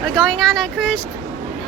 We're going on a cruise,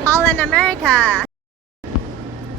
Holland, America.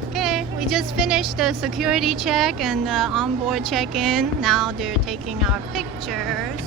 Okay, we just finished the security check and the onboard check-in. Now they're taking our pictures.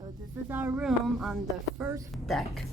So this is our room on the first deck.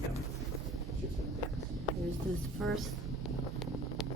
There's this first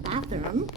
bathroom.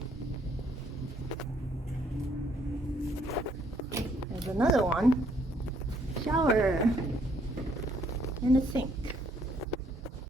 There's another one. Shower and a sink.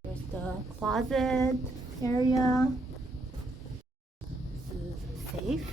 There's the closet area. This is a safe.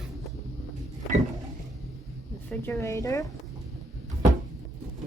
Refrigerator.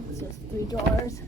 It's just 3 drawers.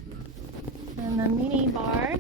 And a mini bar.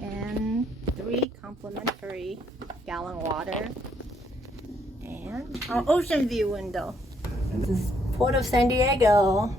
And 3 complimentary gallon water. And our ocean view window. This is Port of San Diego.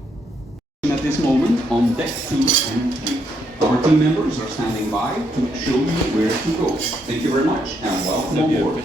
At this moment on deck 2 and 3. Our team members are standing by to show you where to go. Thank you very much and welcome aboard.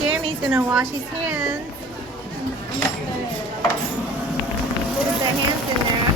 Jeremy's gonna wash his hands. Put the hands in there.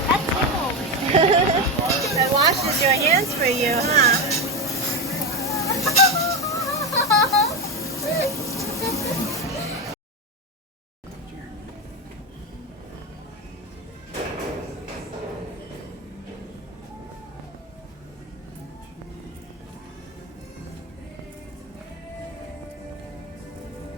I washes your hands for you, huh?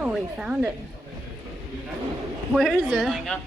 Oh, we found it. Where is it?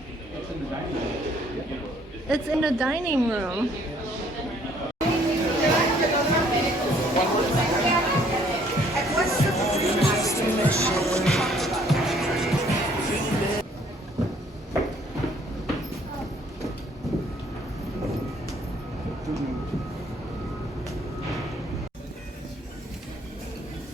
It's in the dining room.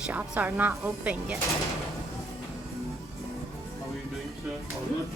Shops are not open yet. How are you doing, sir? All good?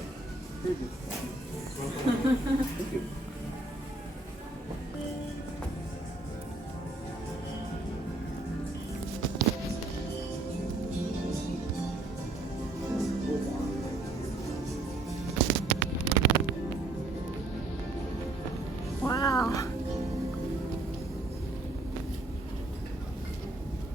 Wow.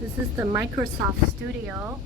This is the Microsoft Studio.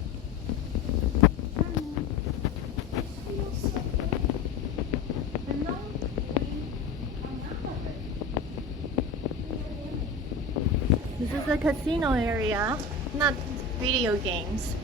This is the casino area, not video games.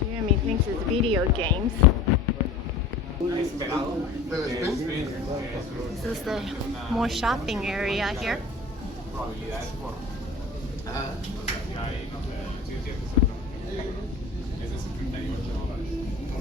Jeremy thinks it's video games. This is the more shopping area here. O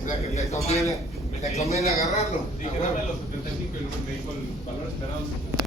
sea que te conviene agarrarlo. Dije, dame los 75 y me dijo el valor esperado 70.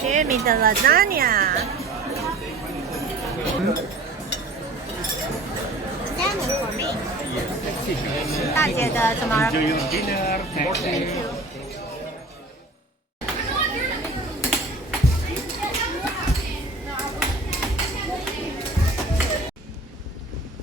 Jeremy, the lasagna. Salmon for me. 大姐的怎么？ Enjoy your dinner. Thank you.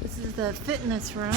This is the fitness room.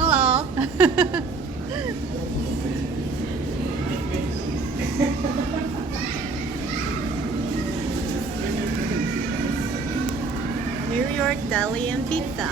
Hello. New York deli and pizza.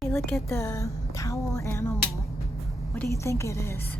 Hey, look at the towel animal. What do you think it is?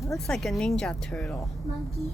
It looks like a ninja turtle. Monkey.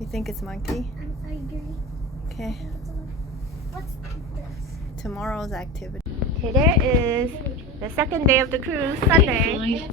You think it's monkey? I agree. Okay. What's this? Tomorrow's activity. Today is the second day of the cruise, Sunday.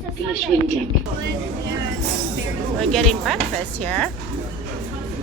We're getting breakfast here.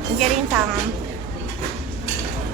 I'm getting some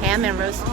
ham and roast.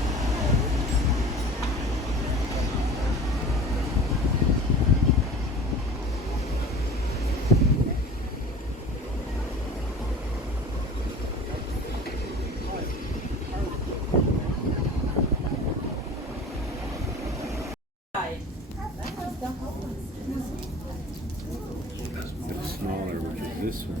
It's smaller, which is this one.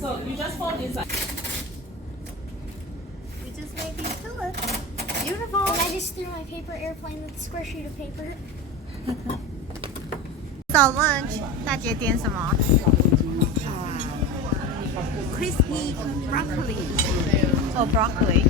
So you just fold inside. We just made these pillows. Beautiful. And I just threw my paper airplane with a square sheet of paper. So lunch, 大姐点什么？ Crispy broccoli. Oh, broccoli.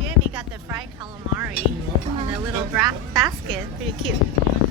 Jamie got the fried calamari in a little basket. Pretty cute.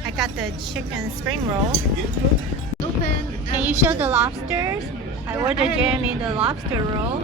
I got the chicken spring roll. Open. Can you show the lobsters? I ordered Jeremy the lobster roll.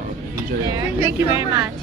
There. Thank you very much.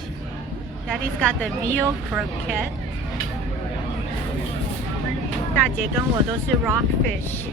Daddy's got the veal croquette. 大姐跟我都是 rockfish.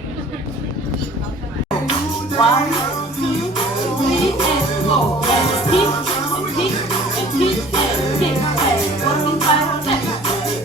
1, 2, 3, and 4. And kick, and kick, and kick, and kick. And working by the left.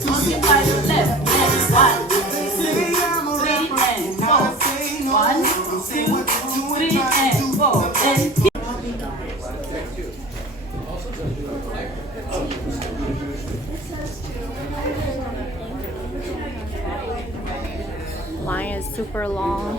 Working by the left. And 1, 2, 3, and 4. 1, 2, 3, and 4. And kick. Line is super long.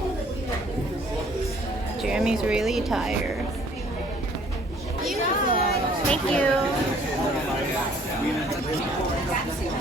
Jeremy's really tired. Thank you.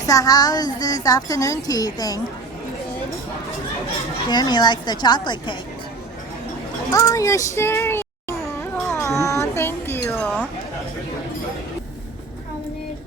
So how is this afternoon tea thing? Jeremy likes the chocolate cake. Oh, you're sharing. Oh, thank you. Promenade.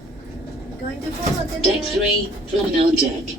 Going to Holland. Deck 3, promenade deck.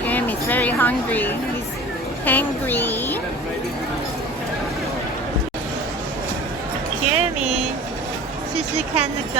Jeremy's very hungry. He's hangry. Jeremy, 试试看那个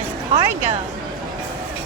escargot.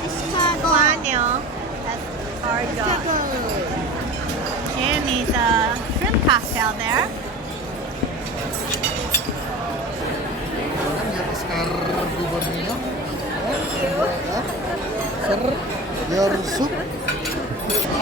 Escargot. That's escargot. Jeremy's a shrimp cocktail there. Your soup.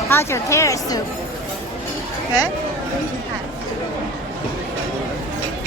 How's your tater soup? Good?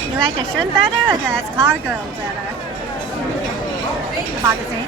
You like the shrimp better or the escargot better? About the same?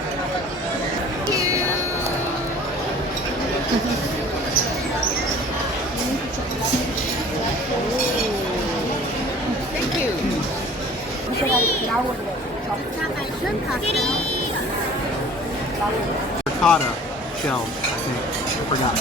Thank you. It's got my shrimp cocktail. Ricotta shell, I think. Forgot.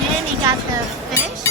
Jeremy got the fish.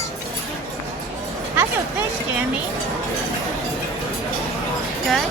How's your fish, Jeremy? Good?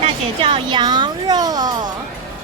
大姐叫羊肉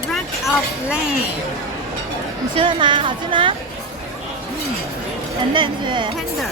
，rack of lamb。你吃了吗？好吃吗？很嫩是不是？Tender。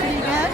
Pretty good.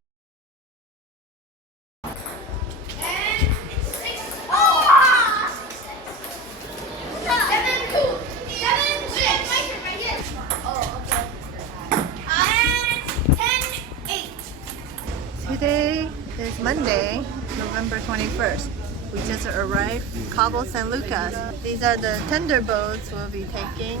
Today is Monday, November 21st. We just arrived Cabo San Lucas. These are the tender boats we'll be taking.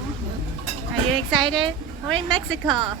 Are you excited? We're in Mexico.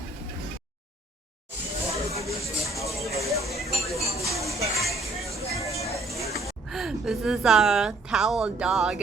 This is our towel dog.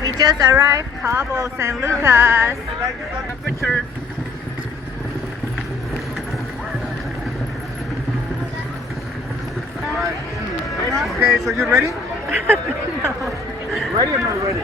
We just arrived Cabo, San Lucas. A picture. Okay, so you ready? No. Ready or not ready?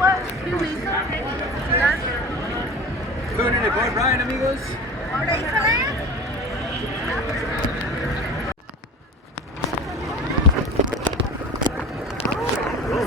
Going in the boat ride, amigos.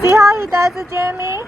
See how he does it, Jeremy?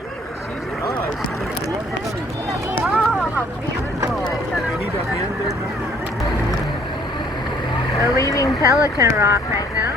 We're leaving Pelican Rock right now.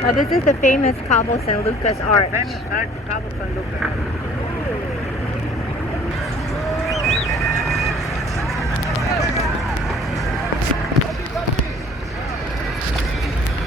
Oh, this is the famous Cabo San Lucas arch. Cabo San Lucas.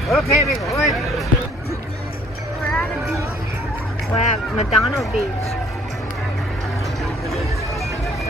Okay, amigo, wait. We're at a beach. We're at Madonna Beach.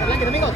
Blanket, amigos.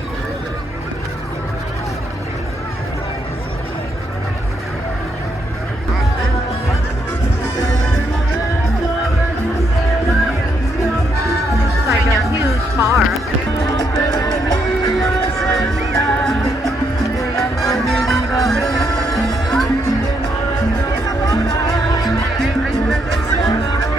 It's like a huge park.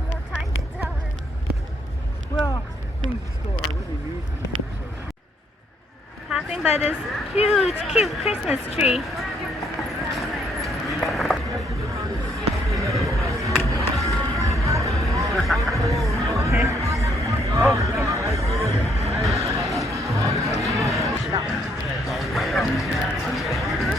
More time to tell her. Well, things still are really neat. Passing by this huge, cute Christmas tree.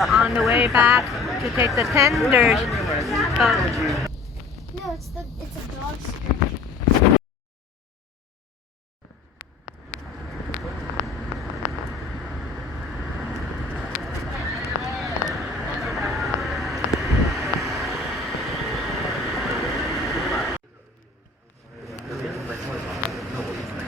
On the way back to take the tender boat. No, it's a dog stretch.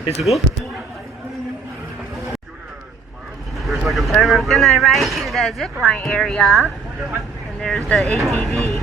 Is it good? So we're gonna ride to the Zipline area, and there's the ATV.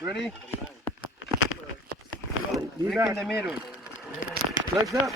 Ready? Look in the middle. Legs up.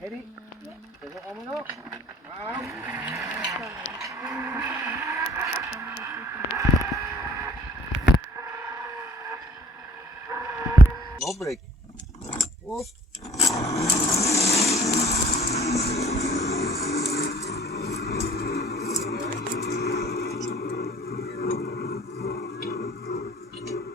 Ready? Vámonos. No break. Whoop.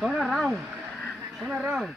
Turn around. Turn around.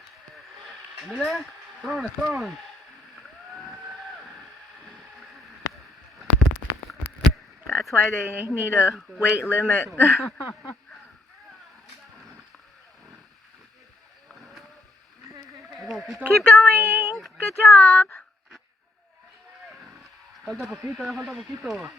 Emile, strong, strong. That's why they need a weight limit. Keep going. Good job. Falta poquito, ya falta poquito.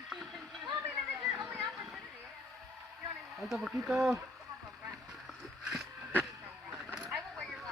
Falta poquito.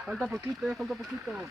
Falta poquito, ya falta poquito.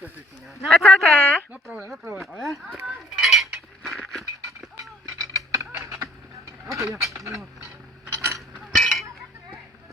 It's okay. No problem, no problem. A ver. Ok, ya. No.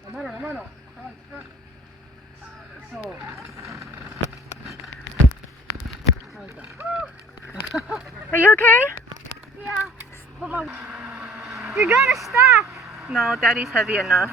La mano, la mano. Eso. Are you okay? Yeah. You're gonna stop. No, Daddy's heavy enough.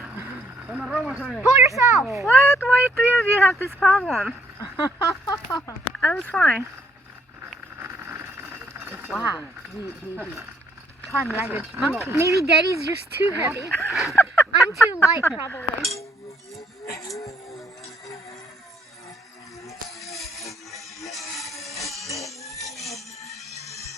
Pull yourself. What? Why three of you have this problem? I was fine. Wow. Kind of like a monkey. Maybe Daddy's just too heavy. I'm too light, probably.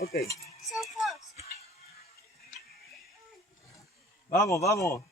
Okay. So close. Vamos, vamos.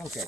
Okay.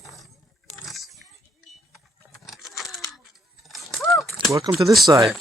Welcome to this side.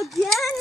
Again?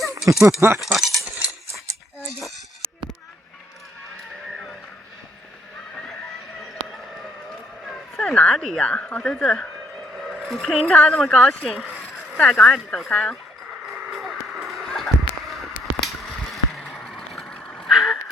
在哪里呀？哦，在这。你听他那么高兴，大家赶快走开哦。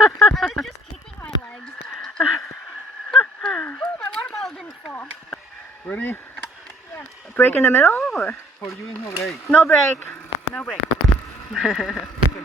I was just kicking my legs. Oh, my water bottle didn't fall. Ready? Break in the middle or For you, no break. no break? No break.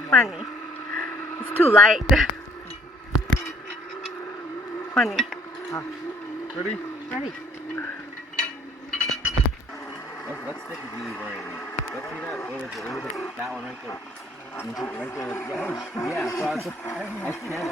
Funny. It's too light. Funny. Ready? Ready. Let's stick with you wearing. Let's see that. What was it? What was it? That one right there. Right there. Yeah. So I can.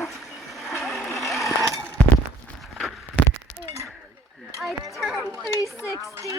I turned 360.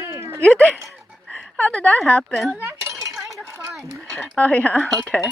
You did? How did that It happen? was actually kind of fun. Oh yeah. Okay.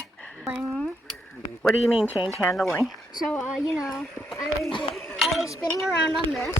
What do you mean change handling? So, you know, I was spinning around on this,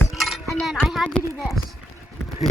and then I had to do this.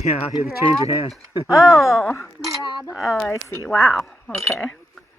Yeah, you had to change your hand. Oh. Grab, Oh, I see. Wow. Okay.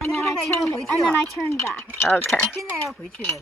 and then I turned back. Okay. 现在要回去了。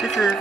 This is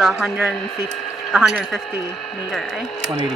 150 meter, right? 180.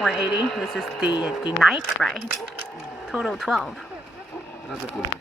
180. This is the ninth ride. Total 12. That's a good.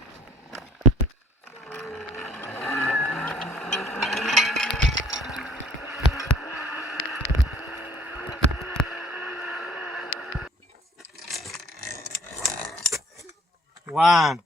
One,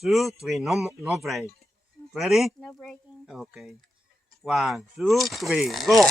two, three. No break. Ready? No braking. Okay. 1, 2, 3, go.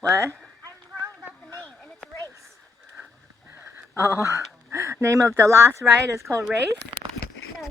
What? I'm wrong about the name, and it's race. Oh, name of the last ride is called Race? No.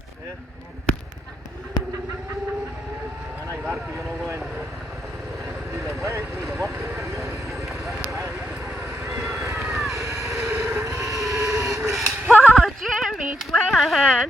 Whoa, Jimmy's way ahead.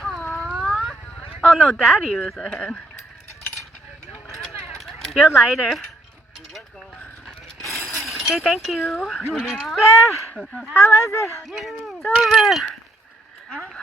Aww. Oh no, Daddy was ahead. You're lighter. Okay, thank you. Yeah. How was it? It's over.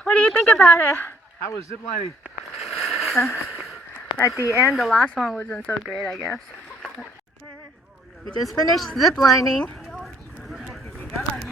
What do you think about it? How was ziplining? At the end, the last one wasn't so great, I guess. We just finished ziplining.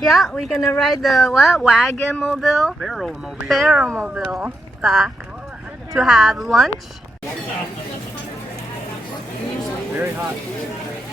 Yeah, we're gonna ride the what? Wagon mobile? Barrel mobile. Barrel mobile back to have lunch. Very hot.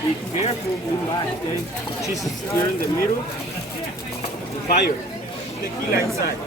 Be careful with that, okay? She's here in the middle. The fire. Tequila inside.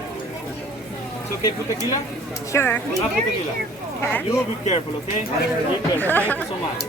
It's okay for tequila? Sure. I'll put tequila. Okay. You will be careful, okay? Be careful. Thank you so much.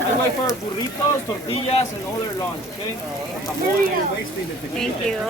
I wait for burritos, tortillas, and other lunch, okay? Thank you.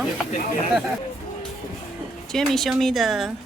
Jimmy, show me the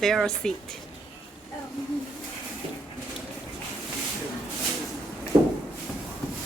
barrel seat.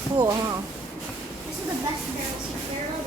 Cool, huh? This is the best barrel seat there is.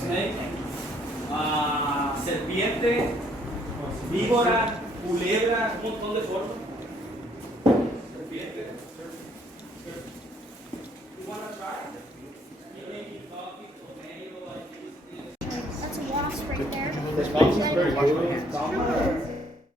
Snake, serpiente, víbora, culebra, un montón de formas. Serpiente. You wanna try? That's a wasp right there.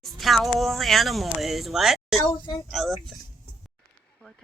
This towel animal is what? Elephant. Elephant.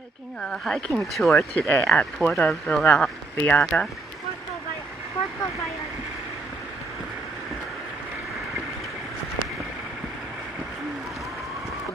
Taking a hiking tour today at Puerto Vallarta. Puerto Vallarta.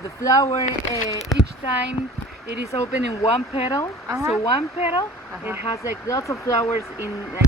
The flower, each time it is open in one petal. So one petal, it has like lots of flowers in like.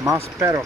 Más pero.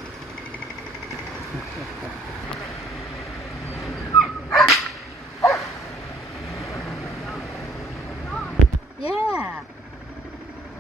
Yeah.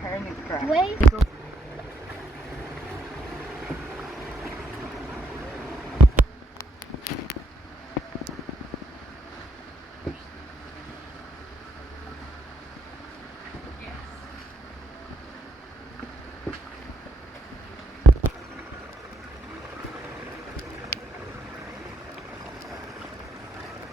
Hermit crab. Wait.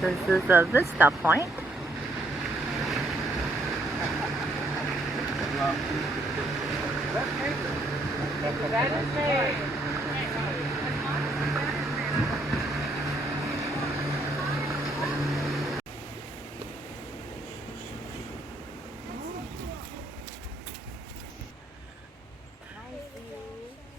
This is a vista point.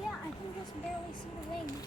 Yeah, I can just barely see the wings.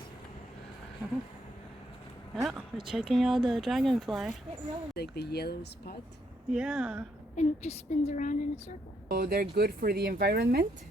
Yeah, we're checking out the dragonfly. It really. Like the yellow spot. Yeah. And it just spins around in a circle. So they're good for the environment.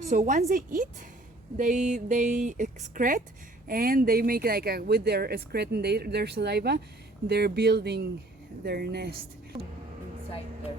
So once they eat, they excrete, and they make like a, with their excrete and their saliva, they're building their nest inside there.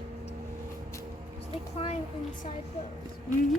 So they climb inside those. Mm-hmm.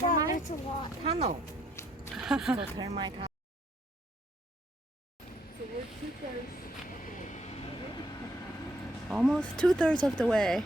Wow, that's a lot. Tunnel. So termite tunnel. So we're 2/3. Almost 2/3 of the way.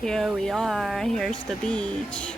Here we are. Here's the beach.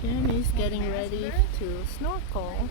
Jimmy's getting ready to snorkel.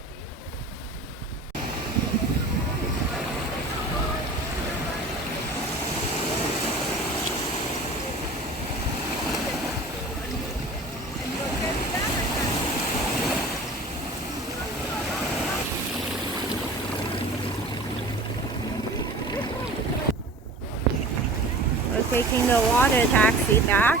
We're taking the water taxi back.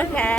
Okay.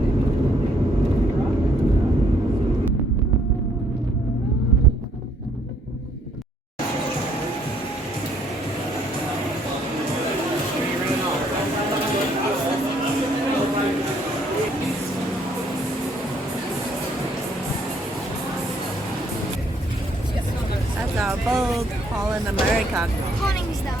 That's our boat, Holland, America. Koningsdam.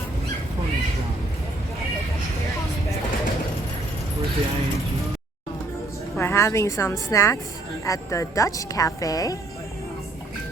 We're having some snacks at the Dutch cafe.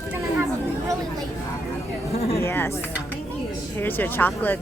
We're gonna have them really late. Yes. Here's your chocolate.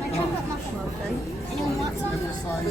My chocolate muffin. Anyone want some?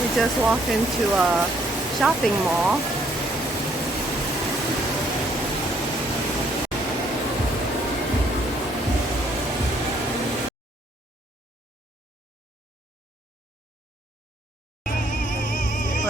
We just walked into a shopping mall.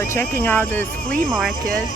We're checking out this flea market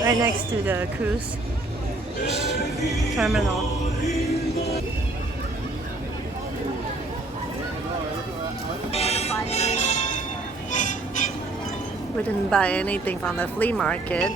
right next to the cruise terminal. We didn't buy anything from the flea market.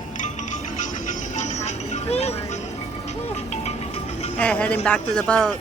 Hey, heading back to the boat.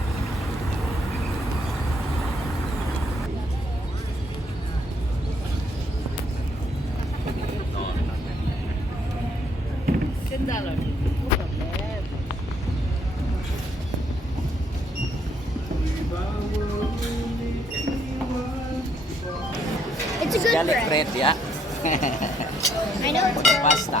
It's a good bread. bread, yeah. I know it's good. Pasta.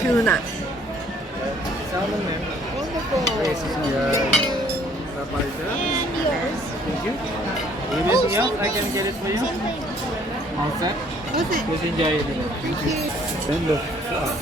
Tuna. Wonderful. And yours. Thank you. Oh, Anything else same I can thing. get it for you? Same thing. All set? What's it? Just enjoy it. Thank you. Then look. Thank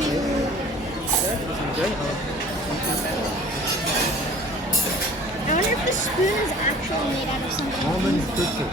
you. Just enjoy. I wonder if the spoon is actually made out of something. Almond cookie.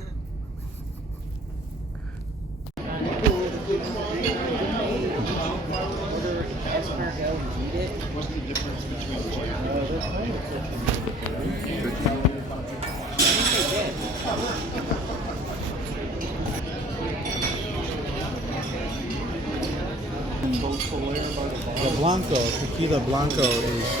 The Blanco, Tequila Blanco is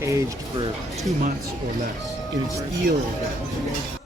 aged for 2 months or less in steel barrels.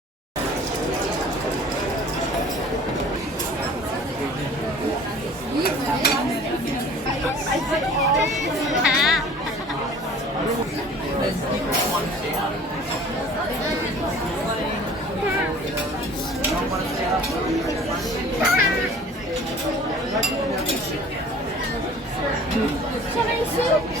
So many soups.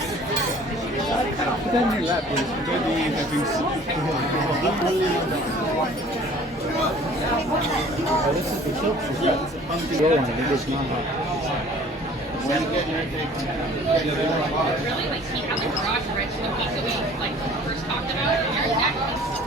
Put that in your lap, please. Enjoy the having Oh, this is the soup. It's a funky roll on it. It is not hot.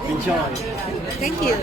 Enjoy. Thank you.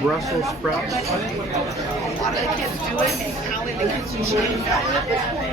Brussels sprouts. A lot of the kids do it, and how in the kitchen change that.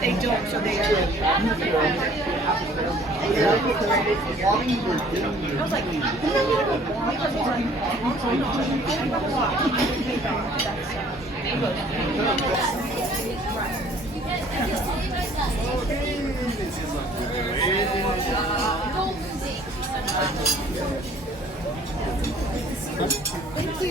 They don't, so they do it. I was like,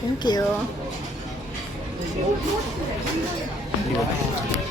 Thank you.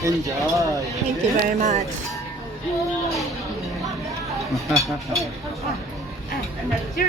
Enjoy. Thank you very much.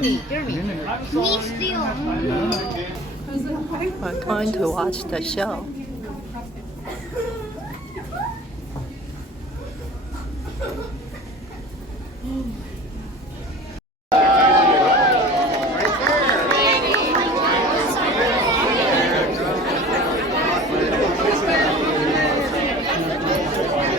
Me steal. We're going to watch the show.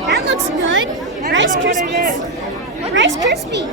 That looks good. Rice Krispies. Rice Krispies.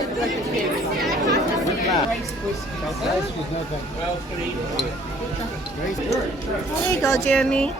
There you go, Jeremy.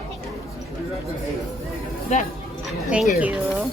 Thank you.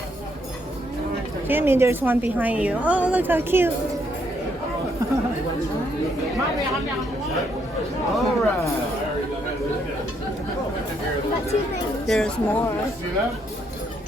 Jeremy, there's one behind you. Oh, look how cute. All right. There's more.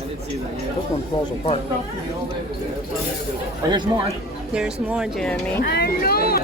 This one falls apart. Oh, here's more. There's more, Jeremy. I know.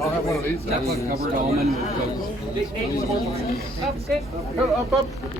I'll have one of these. That one covered almond. Up.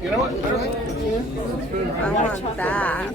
You know what? I want that.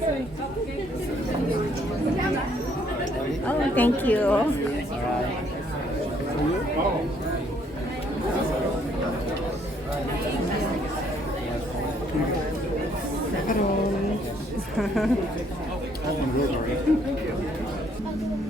Oh, thank you.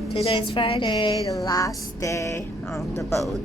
Today's Friday, the last day on the boat.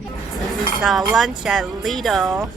This is lunch at Lidl.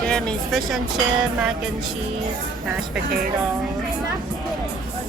Jeremy's fish and chip, mac and cheese, mashed potatoes.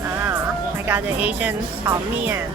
I got the Asian 炒面.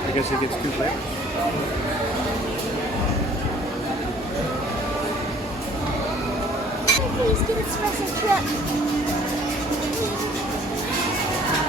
I guess it gets 2 flavors. Please get espresso chip.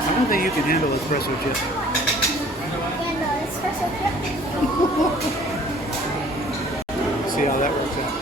I don't think you can handle espresso chip. And espresso chip. See how that works out.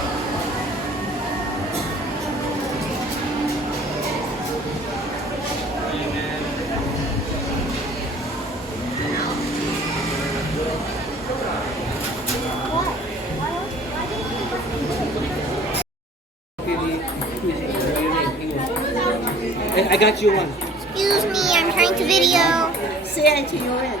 I got you one. Excuse me, I'm trying to video. Say it to you in.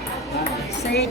Say it.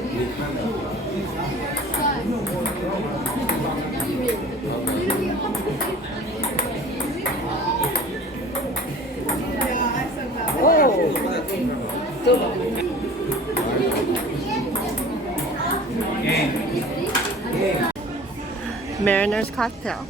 Mariner's cocktail.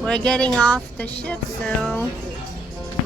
We're getting off the ship soon.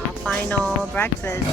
Our final breakfast.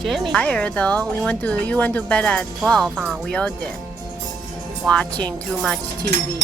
Jimmy's tired though. You went to bed at 12, huh? We all did. Watching too much TV.